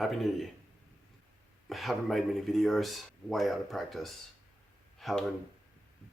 Happy New Year. Haven't made many videos, way out of practice. Haven't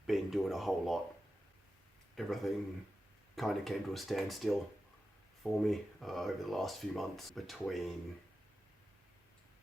been doing a whole lot. Everything kind of came to a standstill for me over the last few months between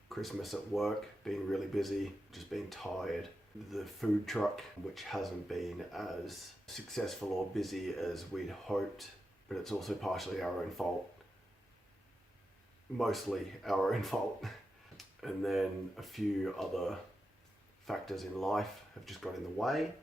Christmas at work, being really busy, just being tired. The food truck, which hasn't been as successful or busy as we'd hoped, but it's also partially our own fault. Mostly our own fault. And then a few other factors in life have just got in the way.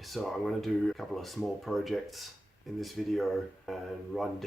So I'm going to do a couple of small projects in this video and run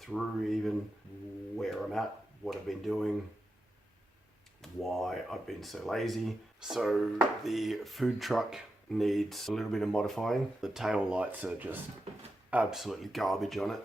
through even where I'm at, what I've been doing, why I've been so lazy. So the food truck needs a little bit of modifying. The tail lights are just absolutely garbage on it.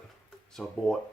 So I bought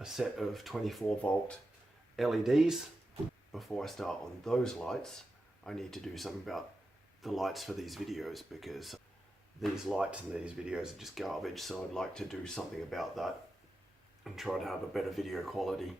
a set of 24 volt LEDs. Before I start on those lights, I need to do something about the lights for these videos, because these lights in these videos are just garbage. So I'd like to do something about that and try to have a better video quality.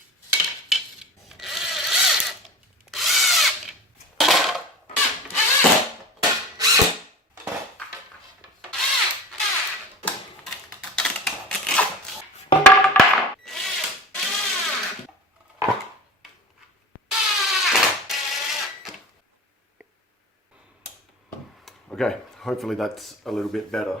Okay, hopefully that's a little bit better.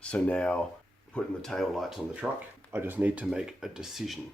So now, putting the tail lights on the truck, I just need to make a decision.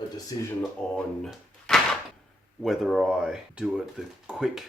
A decision on whether I do it the quick,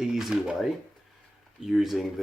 easy way, using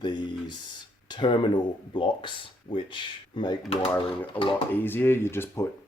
these terminal blocks, which make wiring a lot easier. You just put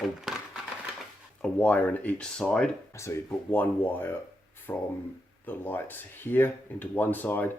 a wire in each side. So you put one wire from the lights here into one side,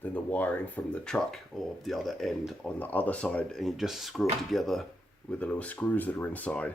then the wiring from the truck or the other end on the other side, and you just screw it together with the little screws that are inside.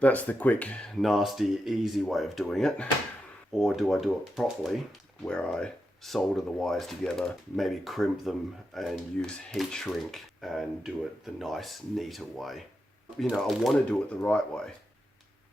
That's the quick, nasty, easy way of doing it. Or do I do it properly, where I solder the wires together, maybe crimp them and use heat shrink and do it the nice, neater way? You know, I want to do it the right way,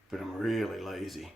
but I'm really lazy.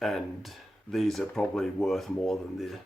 And these are probably worth more than the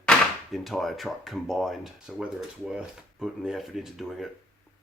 entire truck combined. So whether it's worth putting the effort into doing it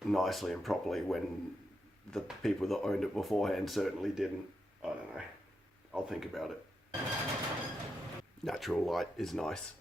nicely and properly when the people that owned it beforehand certainly didn't, I don't know. I'll think about it. Natural light is nice.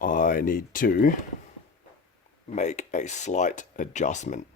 I need to make a slight adjustment.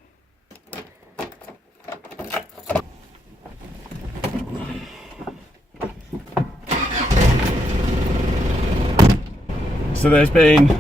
So there's been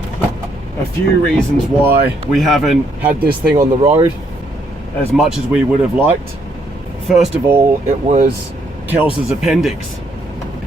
a few reasons why we haven't had this thing on the road as much as we would have liked. First of all, it was Kelsey's appendix.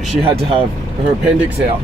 She had to have her appendix out,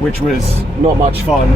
which was not much fun.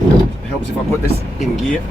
It helps if I put this in gear.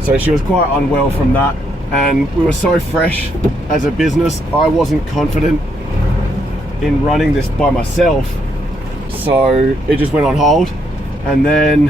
So she was quite unwell from that, and we were so fresh as a business, I wasn't confident in running this by myself. So it just went on hold. And then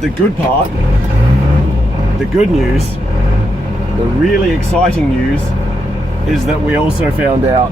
the good part, the good news, the really exciting news is that we also found out,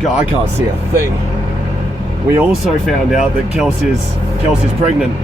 God, I can't see a thing. We also found out that Kelsey's pregnant.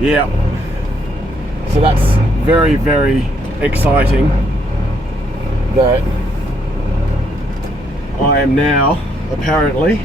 Yeah. So that's very, very exciting. That I am now apparently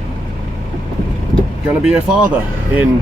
going to be a father in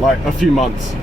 like a few months.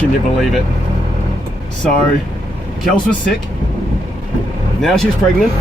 Can you believe it? So Kels was sick, now she's pregnant.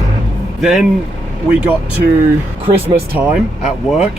Then we got to Christmas time at work,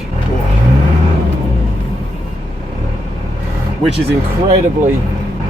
which is incredibly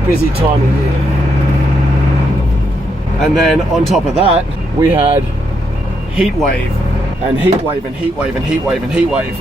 busy time of year. And then on top of that, we had heat wave and heat wave and heat wave and heat wave and heat wave.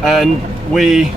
And we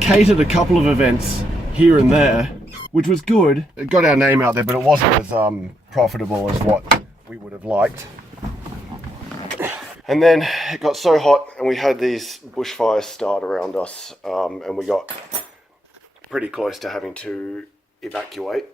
catered a couple of events here and there, which was good. It got our name out there, but it wasn't as profitable as what we would have liked. And then it got so hot and we had these bushfires start around us, and we got pretty close to having to evacuate.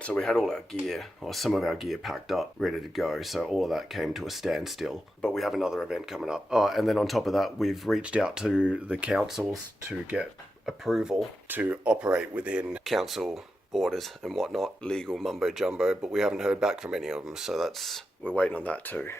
So we had all our gear, or some of our gear packed up, ready to go. So all of that came to a standstill. But we have another event coming up. And then on top of that, we've reached out to the councils to get approval to operate within council borders and whatnot, legal mumbo jumbo. But we haven't heard back from any of them. So we're waiting on that too.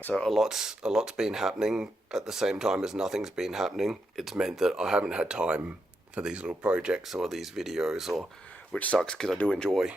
So a lot's been happening at the same time as nothing's been happening. It's meant that I haven't had time for these little projects or these videos, which sucks because I really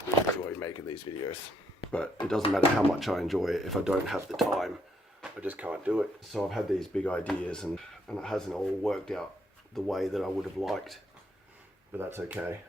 do enjoy making these videos. But it doesn't matter how much I enjoy it, if I don't have the time, I just can't do it. So I've had these big ideas and it hasn't all worked out the way that I would have liked, but that's okay.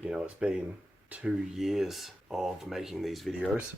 You know, it's been 2 years of making these videos,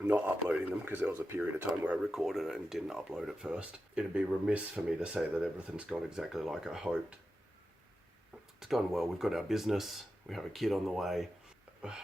not uploading them because there was a period of time where I recorded it and didn't upload it first. It'd be remiss for me to say that everything's gone exactly like I hoped. It's gone well. We've got our business, we have a kid on the way.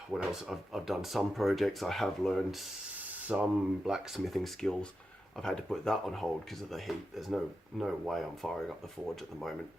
What else? I've done some projects. I have learned some blacksmithing skills. I've had to put that on hold because of the heat. There's no way I'm firing up the forge at the moment.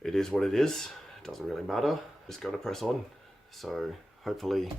It is what it is. It doesn't really matter. Just got to press on. So hopefully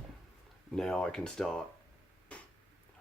now I can start.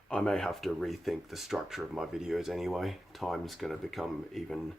I may have to rethink the structure of my videos anyway. Time's going to become even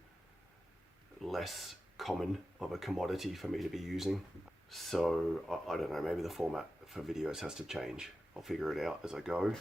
less common of a commodity for me to be using. So I don't know, maybe the format for videos has to change. I'll figure it out as I go.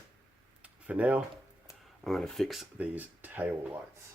For now, I'm going to fix these tail lights.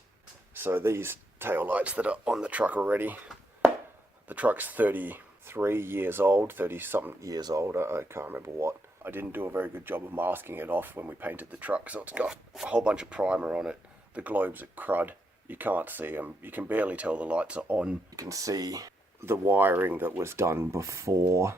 So these tail lights that are on the truck already, the truck's 33 years old, 30 something years old, I can't remember what. I didn't do a very good job of masking it off when we painted the truck, so it's got a whole bunch of primer on it. The globes are crud. You can't see them. You can barely tell the lights are on. You can see the wiring that was done before.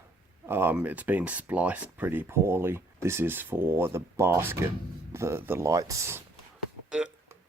It's been spliced pretty poorly. This is for the basket, the lights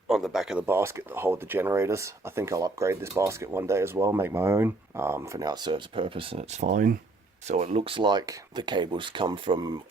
on the back of the basket that hold the generators. I think I'll upgrade this basket one day as well, make my own. For now it serves a purpose and it's fine. So it looks like the cables come from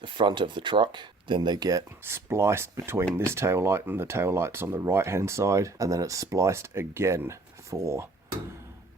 the front of the truck. Then they get spliced between this tail light and the tail lights on the right hand side, and then it's spliced again for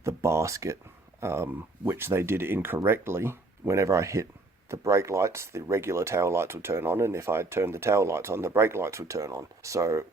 the basket, which they did incorrectly. Whenever I hit the brake lights, the regular tail lights would turn on, and if I turned the tail lights on, the brake lights would turn on. So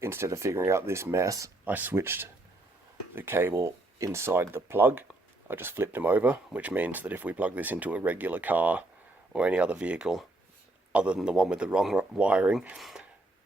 instead of figuring out this mess, I switched the cable inside the plug. I just flipped them over, which means that if we plug this into a regular car or any other vehicle other than the one with the wrong wiring,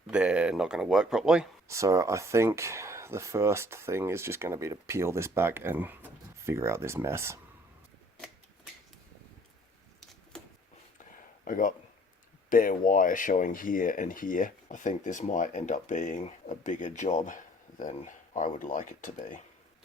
they're not going to work properly. So I think the first thing is just going to be to peel this back and figure out this mess. I got bare wire showing here and here. I think this might end up being a bigger job than I would like it to be.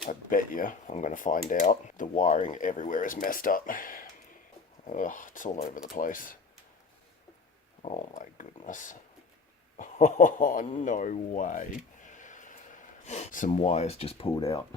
I bet you I'm going to find out the wiring everywhere is messed up. Ugh, it's all over the place. Oh my goodness. Oh, no way. Some wires just pulled out.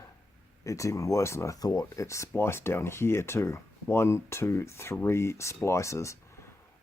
It's even worse than I thought. It's spliced down here too. 1, 2, 3 splices.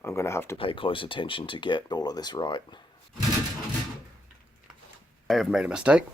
I'm going to have to pay close attention to get all of this right. I have made a mistake.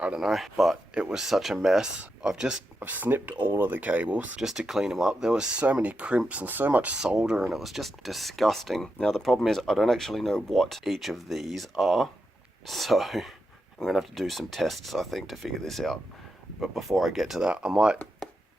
I don't know, but it was such a mess. I've snipped all of the cables just to clean them up. There was so many crimps and so much solder, and it was just disgusting. Now the problem is I don't actually know what each of these are, so I'm gonna have to do some tests, I think, to figure this out. But before I get to that, I might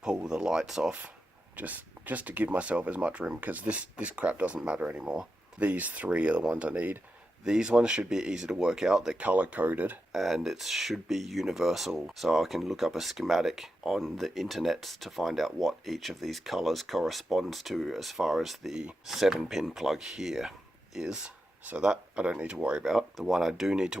pull the lights off just to give myself as much room, because this crap doesn't matter anymore. These 3 are the ones I need. These ones should be easy to work out. They're color coded and it should be universal. So I can look up a schematic on the internet to find out what each of these colors corresponds to as far as the 7-pin plug here is. So that I don't need to worry about. The one I do need to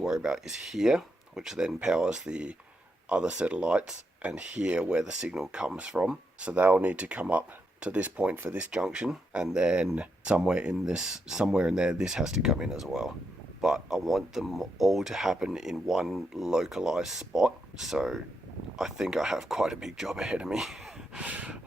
worry about is here, which then powers the other set of lights, and here where the signal comes from. So they'll need to come up to this point for this junction, and then somewhere in there this has to come in as well. But I want them all to happen in one localized spot, so I think I have quite a big job ahead of me.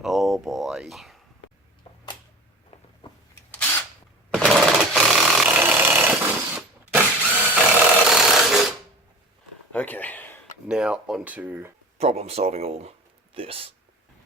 Oh boy. Okay, now on to problem solving all this.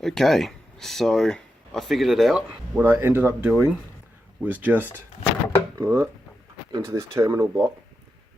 Okay, so I figured it out. What I ended up doing was just into this terminal block,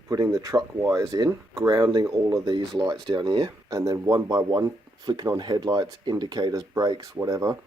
putting the truck wires in, grounding all of these lights down here, and then one by one flicking on headlights, indicators, brakes, whatever,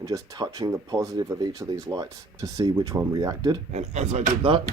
and just touching the positive of each of these lights to see which one reacted. And as I did that,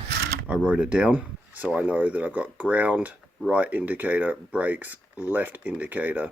I wrote it down so I know that I've got ground, right indicator, brakes, left indicator,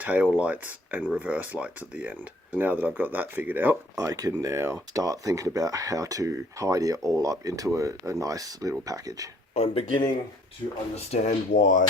tail lights, and reverse lights at the end. So now that I've got that figured out, I can now start thinking about how to tidy it all up into a nice little package. I'm beginning to understand why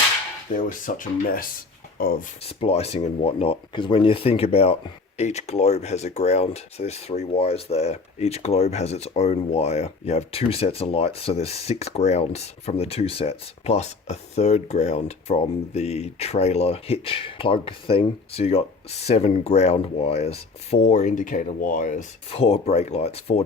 there was such a mess of splicing and whatnot, because when you think about each globe has a ground, so there's 3 wires there. Each globe has its own wire. You have 2 sets of lights, so there's 6 grounds from the 2 sets, plus a 3rd ground from the trailer hitch plug thing. So you got 7 ground wires, 4 indicator wires, 4 brake lights, 4,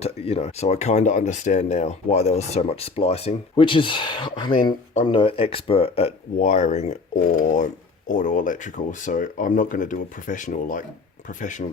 so I kind of understand now why there was so much splicing, which is, I mean, I'm no expert at wiring or auto electrical, so I'm not going to do a professional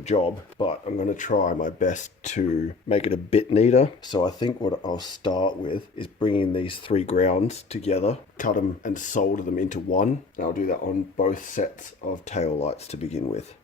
job, but I'm going to try my best to make it a bit neater. So I think what I'll start with is bringing these 3 grounds together, cut them and solder them into one. And I'll do that on both sets of tail lights to begin with.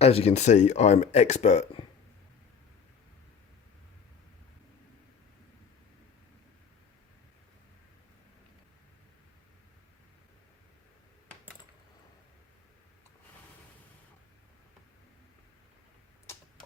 As you can see, I'm expert.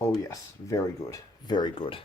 Oh yes, very good, very good.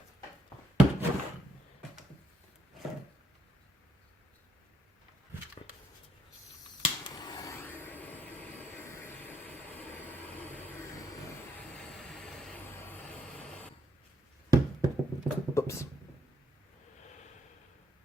Oops.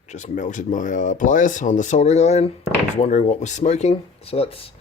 Just melted my pliers on the soldering iron. I was wondering what was smoking, so that's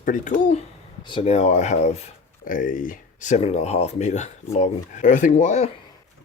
pretty cool. So now I have a 7.5 meter long earthing wire.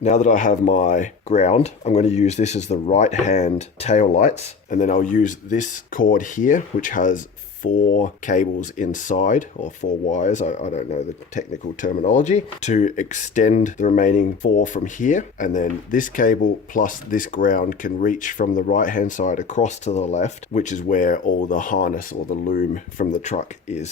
Now that I have my ground, I'm going to use this as the right hand tail lights, and then I'll use this cord here, which has 4 cables inside, or 4 wires, I don't know the technical terminology, to extend the remaining 4 from here. And then this cable plus this ground can reach from the right hand side across to the left, which is where all the harness or the loom from the truck is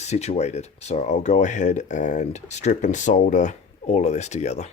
situated. So I'll go ahead and strip and solder all of this together.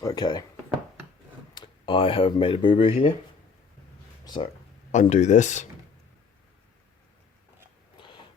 Okay, I have made a boo-boo here, so undo this,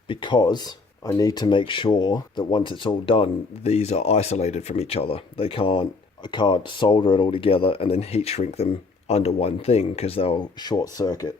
because I need to make sure that once it's all done, these are isolated from each other. I can't solder it all together and then heat shrink them under one thing, because they'll short circuit.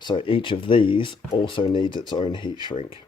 So each of these also needs its own heat shrink.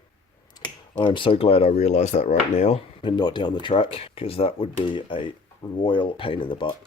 I'm so glad I realized that right now and not down the track, because that would be a royal pain in the butt.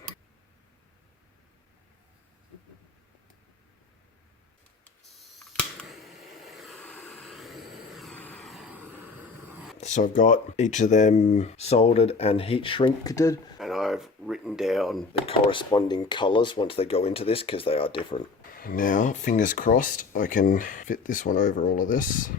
So I've got each of them soldered and heat shrinked, and I've written down the corresponding colors once they go into this, because they are different. Now, fingers crossed, I can fit this one over all of this.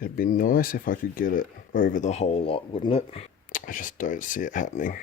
It'd be nice if I could get it over the whole lot, wouldn't it? I just don't see it happening.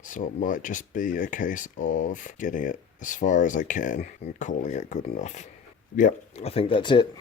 So it might just be a case of getting it as far as I can and calling it good enough. Yep, I think that's it.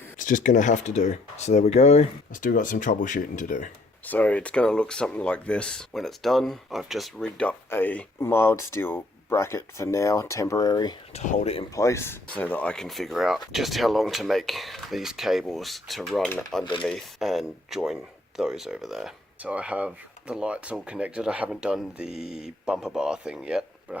It's just going to have to do. So there we go. I still got some troubleshooting to do. So it's going to look something like this when it's done. I've just rigged up a mild steel bracket for now, temporary, to hold it in place so that I can figure out just how long to make these cables to run underneath and join those over there. So I have the lights all connected. I haven't done the bumper bar thing yet, but I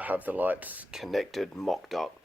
have the lights connected, mocked up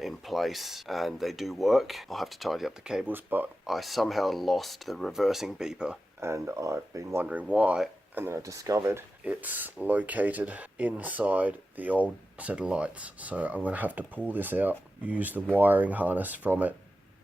in place, and they do work. I'll have to tidy up the cables, but I somehow lost the reversing beeper, and I've been wondering why, and then I discovered it's located inside the old set of lights. So I'm going to have to pull this out, use the wiring harness from it,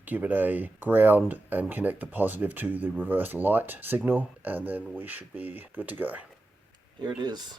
give it a ground and connect the positive to the reverse light signal, and then we should be good to go. Here it is.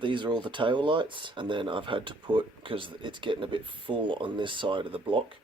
These are all the tail lights, and then I've had to put, because it's getting a bit full on this side of the block,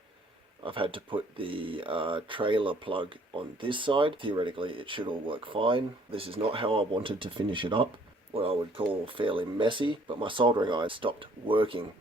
I've had to put the trailer plug on this side. Theoretically, it should all work fine. This is not how I wanted to finish it up, what I would call fairly messy, but my soldering iron stopped working.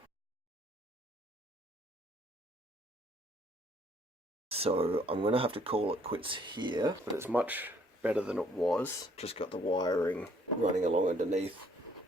So I'm going to have to call it quits here, but it's much better than it was. Just got the wiring running along underneath,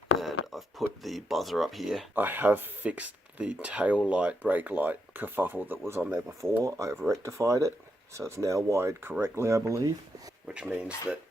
and I've put the buzzer up here. I have fixed the tail light, brake light kerfuffle that was on there before. I have rectified it, so it's now wired correctly, I believe, which means that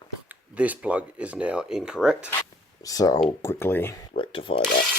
this plug is now incorrect. So I'll quickly rectify that.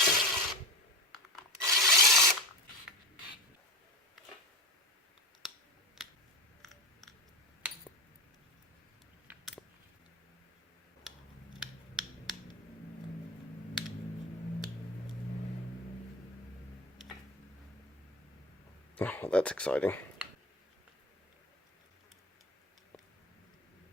Oh, well, that's exciting.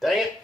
Dang it!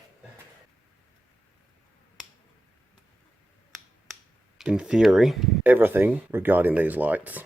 In theory, everything regarding these lights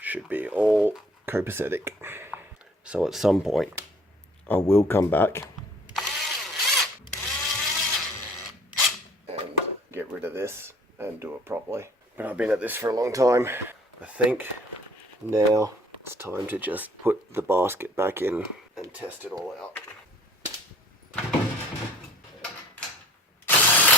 should be all copacetic. So at some point, I will come back and get rid of this and do it properly. But I've been at this for a long time. I think now it's time to just put the basket back in and test it all out.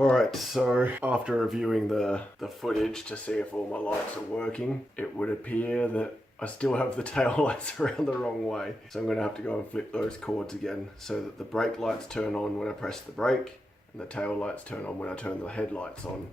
Alright, so after reviewing the footage to see if all my lights are working, it would appear that I still have the tail lights around the wrong way. So I'm going to have to go and flip those cords again so that the brake lights turn on when I press the brake and the tail lights turn on when I turn the headlights on.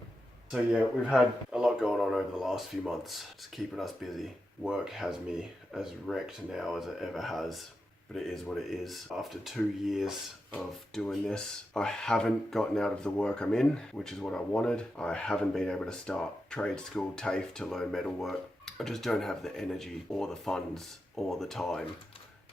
So yeah, we've had a lot going on over the last few months, just keeping us busy. Work has me as wrecked now as it ever has. But it is what it is. After 2 years of doing this, I haven't gotten out of the work I'm in, which is what I wanted. I haven't been able to start trade school TAFE to learn metalwork. I just don't have the energy or the funds or the time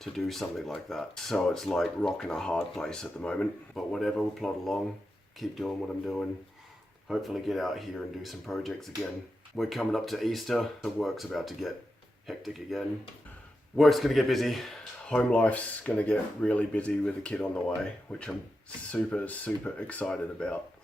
to do something like that. So it's like rocking a hard place at the moment. But whatever, we'll plod along, keep doing what I'm doing. Hopefully get out here and do some projects again. We're coming up to Easter. The work's about to get hectic again. Work's gonna get busy. Home life's gonna get really busy with a kid on the way, which I'm super, super excited about.